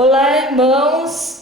Olá, irmãos.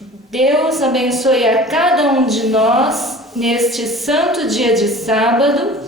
Deus abençoe a cada um de nós neste santo dia de sábado.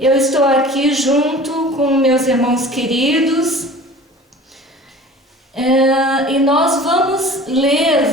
Eu estou aqui junto com meus irmãos queridos e nós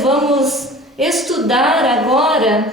vamos estudar agora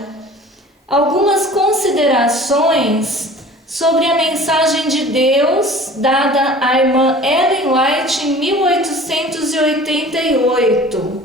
algumas considerações sobre a mensagem de Deus dada à irmã Ellen White em 1888.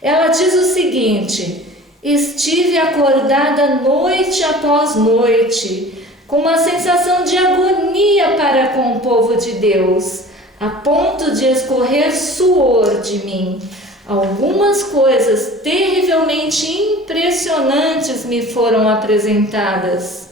Ela diz o seguinte: estive acordada noite após noite, com uma sensação de agonia para com o povo de Deus, a ponto de escorrer suor de mim. Algumas coisas terrivelmente impressionantes me foram apresentadas.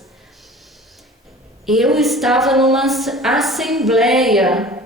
Eu estava numa assembleia.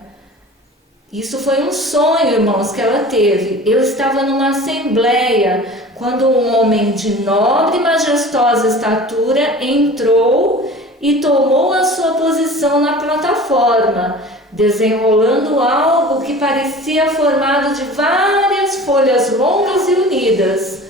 Isso foi um sonho, irmãos, que ela teve. Eu estava numa assembleia quando um homem de nobre e majestosa estatura entrou e tomou a sua posição na plataforma, desenrolando algo que parecia formado de várias folhas longas e unidas.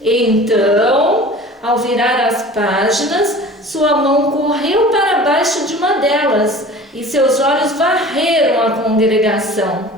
Então, ao virar as páginas, sua mão correu para baixo de uma delas e seus olhos varreram a congregação.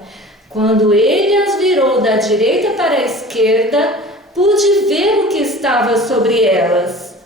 Quando ele as virou da direita para a esquerda, pude ver o que estava sobre elas.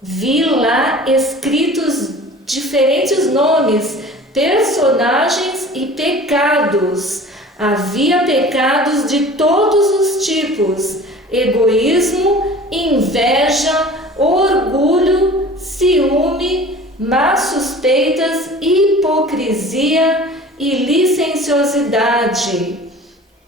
Vi lá escritos diferentes nomes, personagens e pecados. Havia pecados de todos os tipos: egoísmo, inveja, orgulho, ciúme, más suspeitas, hipocrisia e licenciosidade,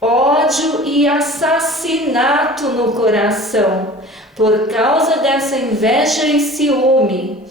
ódio e assassinato no coração, por causa dessa inveja e ciúme.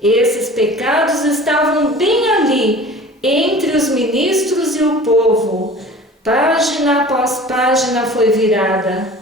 Esses pecados estavam bem ali, entre os ministros e o povo. Página após página foi virada.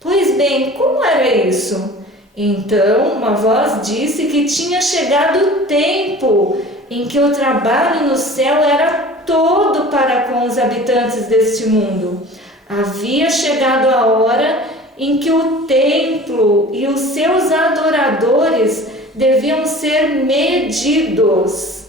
Pois bem, como era isso? Então, uma voz disse que tinha chegado o tempo em que o trabalho no céu era todo para com os habitantes deste mundo. Havia chegado a hora em que o templo e os seus adoradores deviam ser medidos.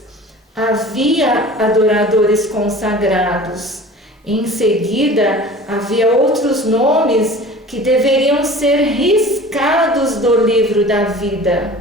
Havia adoradores consagrados. Em seguida, havia outros nomes que deveriam ser riscados do livro da vida.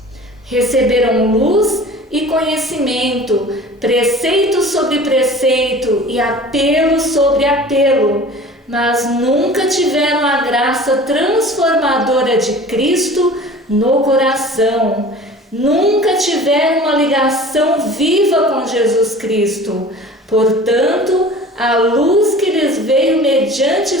Receberam luz e conhecimento, preceito sobre preceito e apelo sobre apelo, mas nunca tiveram a graça transformadora de Cristo no coração. Nunca tiveram uma ligação viva com Jesus Cristo. Portanto, a luz que lhes veio mediante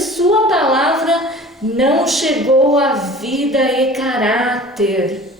sua palavra não chegou à vida e caráter.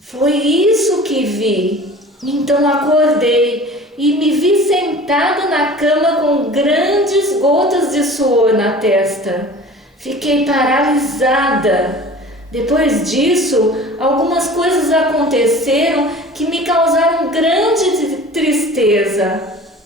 Foi isso que vi. Então acordei e me vi sentada na cama com grandes gotas de suor na testa. Fiquei paralisada. Depois disso, algumas coisas aconteceram que me causaram grande tristeza.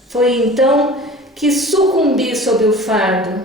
Foi então que sucumbi sob o fardo.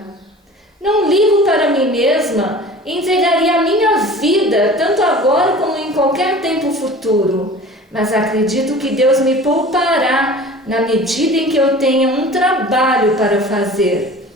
Não ligo para mim mesma, entregaria a minha vida, tanto agora como em qualquer tempo futuro, mas acredito que Deus me poupará na medida em que eu tenha um trabalho para fazer.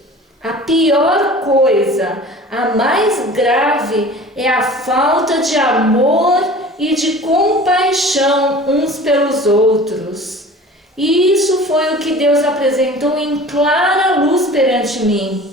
A pior coisa, a mais grave, é a falta de amor e de compaixão uns pelos outros. E isso foi o que Deus apresentou em clara luz perante mim.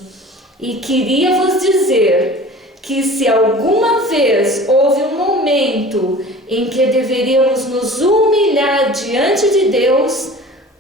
E queria vos dizer que se alguma vez houve um momento em que deveríamos nos humilhar diante de Deus,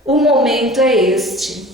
o momento é este.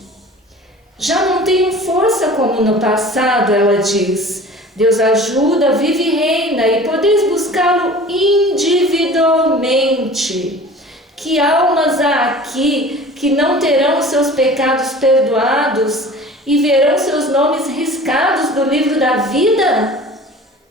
Já não tenho força como no passado, ela diz. Deus ajuda, vive e reina, e podeis buscá-lo individualmente. Que almas há aqui que não terão seus pecados perdoados e verão seus nomes riscados do livro da vida?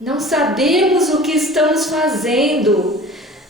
Não sabemos o que estamos fazendo.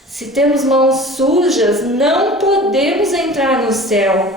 Se temos mãos sujas, não podemos entrar no céu.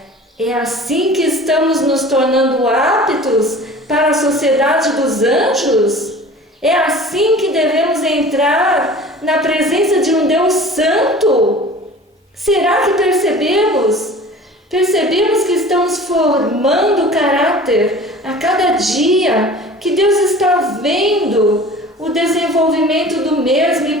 É assim que estamos nos tornando aptos para a sociedade dos anjos? É assim que devemos entrar na presença de um Deus santo? Será que percebemos? Percebemos que estamos formando caráter a cada dia, que Deus está vendo o desenvolvimento do mesmo e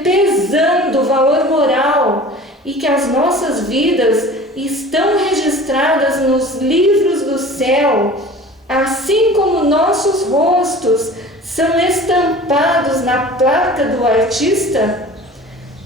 pesando o valor moral, e que as nossas vidas estão registradas nos livros do céu, assim como nossos rostos são estampados na placa do artista?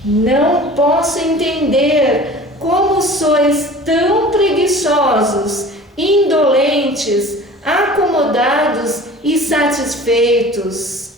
Não posso entender como sois tão preguiçosos, indolentes, acomodados e satisfeitos.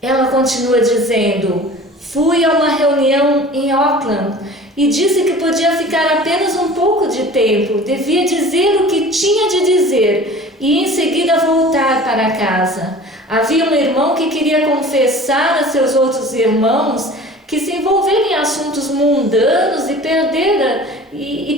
Ela continua dizendo: fui a uma reunião em Auckland e disse que podia ficar apenas um pouco de tempo, devia dizer o que tinha de dizer e em seguida voltar para casa. Havia um irmão que queria confessar a seus outros irmãos que se envolveram em assuntos mundanos e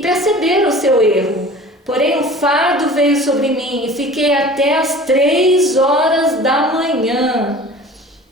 perceberam o seu erro. Porém, o fardo veio sobre mim e fiquei até às 3 horas da manhã.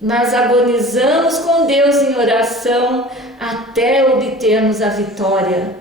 Mas agonizamos com Deus em oração até obtermos a vitória.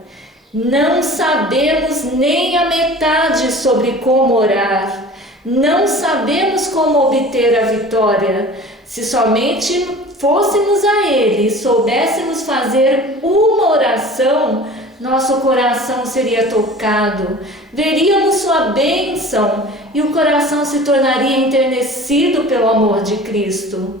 Não sabemos nem a metade sobre como orar. Não sabemos como obter a vitória. Se somente fôssemos a Ele e soubéssemos fazer uma oração, nosso coração seria tocado, veríamos sua bênção e o coração se tornaria enternecido pelo amor de Cristo.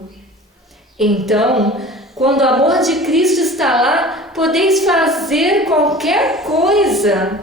Então, quando o amor de Cristo está lá, podeis fazer qualquer coisa.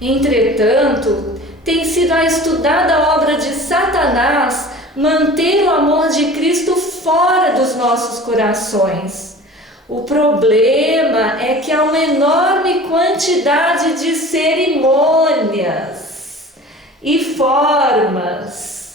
Entretanto, tem sido a estudada obra de Satanás manter o amor de Cristo fora dos nossos corações. O problema é que há uma enorme quantidade de cerimônias e formas.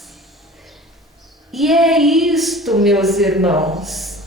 E é isto, meus irmãos.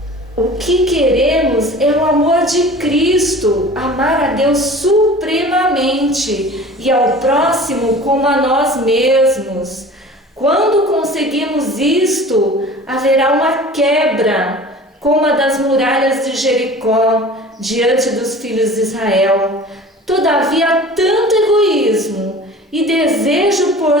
O que queremos é o amor de Cristo, amar a Deus supremamente e ao próximo como a nós mesmos. Quando conseguimos isto, haverá uma quebra, como a das muralhas de Jericó, diante dos filhos de Israel. Todavia, há tanto egoísmo e desejo por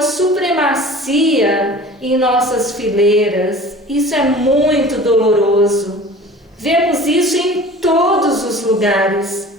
supremacia em nossas fileiras. Isso é muito doloroso. Vemos isso em todos os lugares.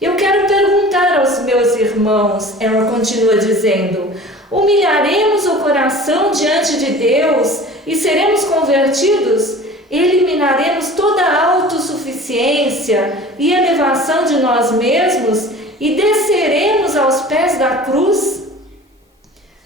Eu quero perguntar aos meus irmãos, ela continua dizendo: humilharemos o coração diante de Deus e seremos convertidos? Eliminaremos toda a autossuficiência e elevação de nós mesmos e desceremos aos pés da cruz?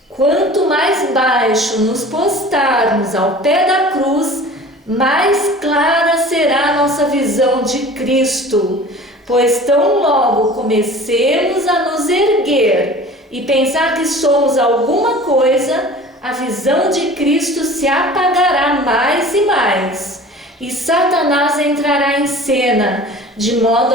Quanto mais baixo nos postarmos ao pé da cruz, mais clara será a nossa visão de Cristo, pois tão logo comecemos a nos erguer e pensar que somos alguma coisa, a visão de Cristo se apagará mais e mais, e Satanás entrará em cena, de modo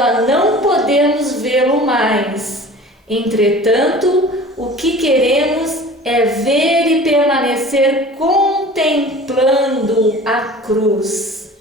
a não podermos vê-lo mais. Entretanto, o que queremos é ver e permanecer contemplando a cruz.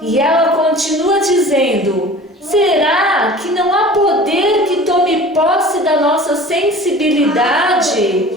E ela continua dizendo: será que não há poder que tome posse da nossa sensibilidade,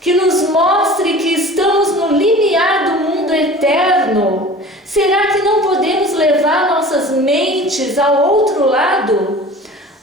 que nos mostre que estamos no limiar do mundo eterno? Será que não podemos levar nossas mentes ao outro lado?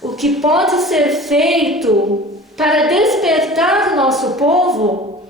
O que pode ser feito para despertar o nosso povo?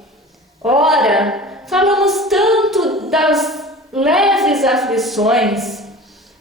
Ora, falamos tanto das leves aflições.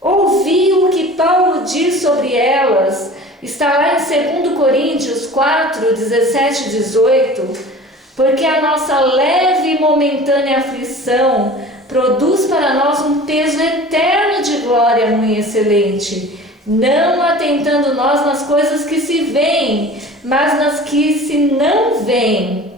Ouvi o que Paulo diz sobre elas. Está lá em 2 Coríntios 4, 17 e 18. Porque a nossa leve e momentânea aflição produz para nós um peso eterno de glória muito excelente, não atentando nós nas coisas que se veem, mas nas que se não veem.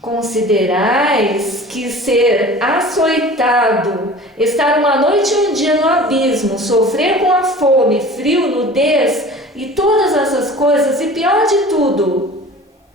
Considerais que ser açoitado, estar uma noite e um dia no abismo, sofrer com a fome, frio, nudez e todas essas coisas, e pior de tudo,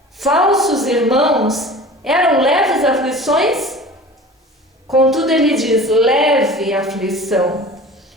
falsos irmãos, eram leves aflições? Contudo, ele diz, leve aflição.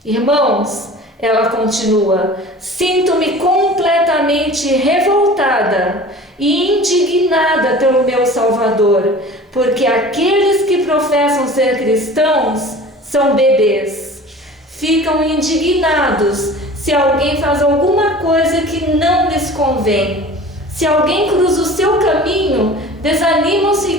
Irmãos, ela continua, sinto-me completamente revoltada e indignada pelo meu Salvador, porque aqueles que professam ser cristãos são bebês. Ficam indignados se alguém faz alguma coisa que não lhes convém. Se alguém cruza o seu caminho, desanimam-se e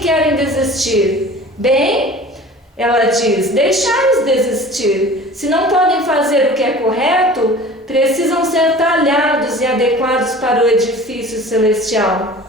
querem desistir. Bem, ela diz, deixai-os desistir. Se não podem fazer o que é correto, precisam ser talhados e adequados para o edifício celestial.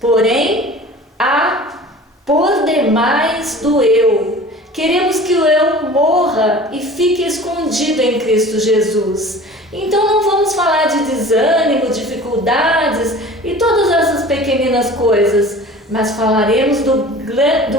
Porém, há por demais do eu. Queremos que o eu morra e fique escondido em Cristo Jesus. Então não vamos falar de desânimo, dificuldades e todas essas pequeninas coisas, mas falaremos do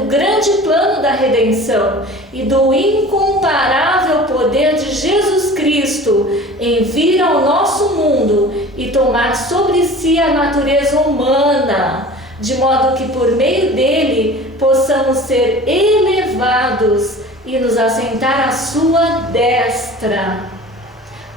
grande plano da redenção e do incomparável poder de Jesus Cristo em vir ao nosso mundo e tomar sobre si a natureza humana, de modo que por meio dele possamos ser elevados e nos assentar à sua destra.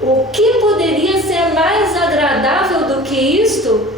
O que poderia ser mais agradável do que isto?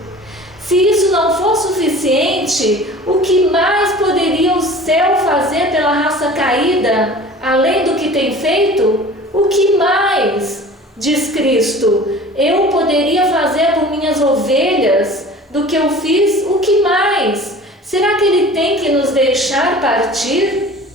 Se isso não for suficiente, o que mais poderia o céu fazer pela raça caída, além do que tem feito? O que mais, diz Cristo, eu poderia fazer por minhas ovelhas do que eu fiz? O que mais? Será que ele tem que nos deixar partir?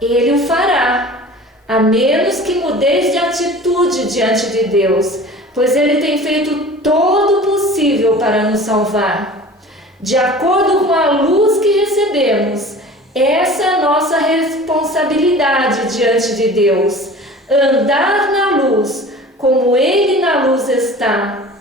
Ele o fará, a menos que mudeis de atitude diante de Deus, pois ele tem feito todo o possível para nos salvar. De acordo com a luz que recebemos, essa é a nossa responsabilidade diante de Deus, andar na luz, como ele na luz está.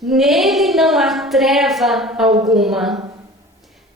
Nele não há treva alguma.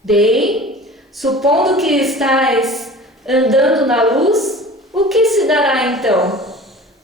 Bem, supondo que estais andando na luz, o que se dará então?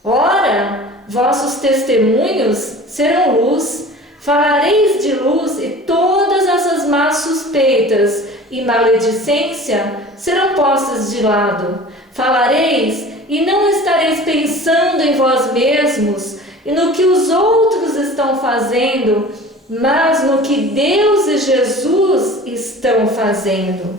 Ora, vossos testemunhos serão luz, falareis de luz e todas essas más suspeitas e maledicência serão postas de lado. Falareis e não estareis pensando em vós mesmos e no que os outros estão fazendo, mas no que Deus e Jesus estão fazendo.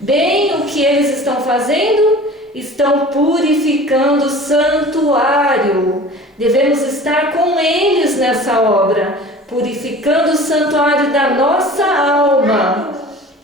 Bem, o que eles estão fazendo? Estão purificando o santuário. Devemos estar com eles nessa obra, purificando o santuário da nossa alma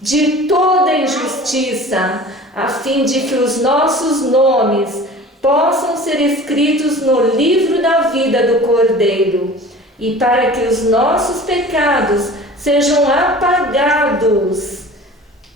de toda injustiça, a fim de que os nossos nomes possam ser escritos no livro da vida do Cordeiro, e para que os nossos pecados sejam apagados.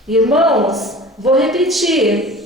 Irmãos, vou repetir.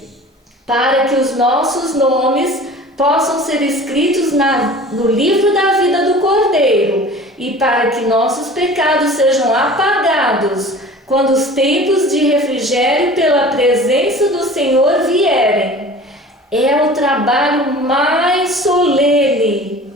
Para que os nossos nomes possam ser escritos no livro da vida do Cordeiro e para que nossos pecados sejam apagados quando os tempos de refrigério pela presença do Senhor vierem. É o trabalho mais solene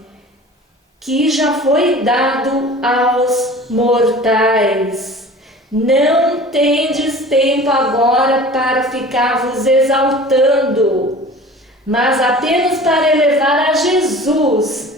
que já foi dado aos mortais. Não tendes tempo agora para ficar vos exaltando, mas apenas para elevar a Jesus.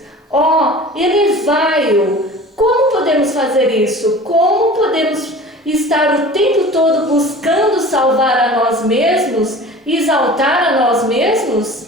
Elevai-o. Como podemos fazer isso? Como podemos estar o tempo todo buscando salvar a nós mesmos, exaltar a nós mesmos?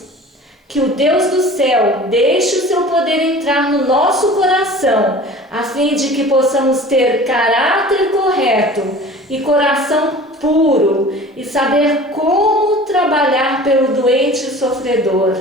Que o Deus do céu deixe o seu poder entrar no nosso coração, a fim de que possamos ter caráter correto e coração puro e saber como trabalhar pelo doente e sofredor.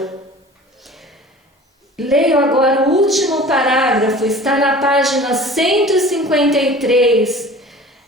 Leio agora o último parágrafo, está na página 153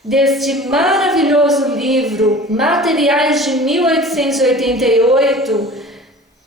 deste maravilhoso livro, Materiais de 1888,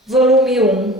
volume 1.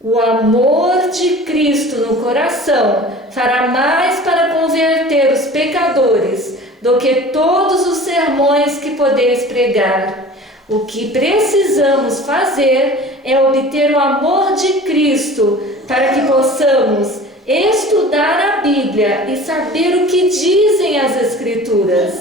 O amor de Cristo no coração fará mais para converter os pecadores do que todos os sermões que podeis pregar. O que precisamos fazer é obter o amor de Cristo, para que possamos estudar a Bíblia e saber o que dizem as Escrituras.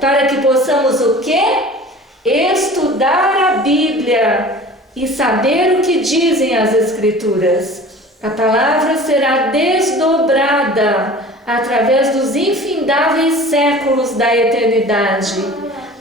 Para que possamos o quê? Estudar a Bíblia e saber o que dizem as Escrituras. A palavra será desdobrada através dos infindáveis séculos da eternidade.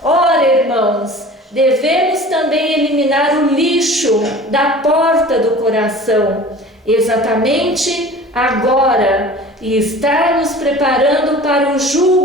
Ora, irmãos, devemos também eliminar o lixo da porta do coração, exatamente agora, e estar nos preparando para o julgamento,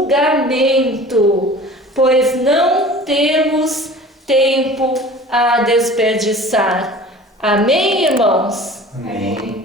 pois não temos tempo a desperdiçar. Amém, irmãos? Amém.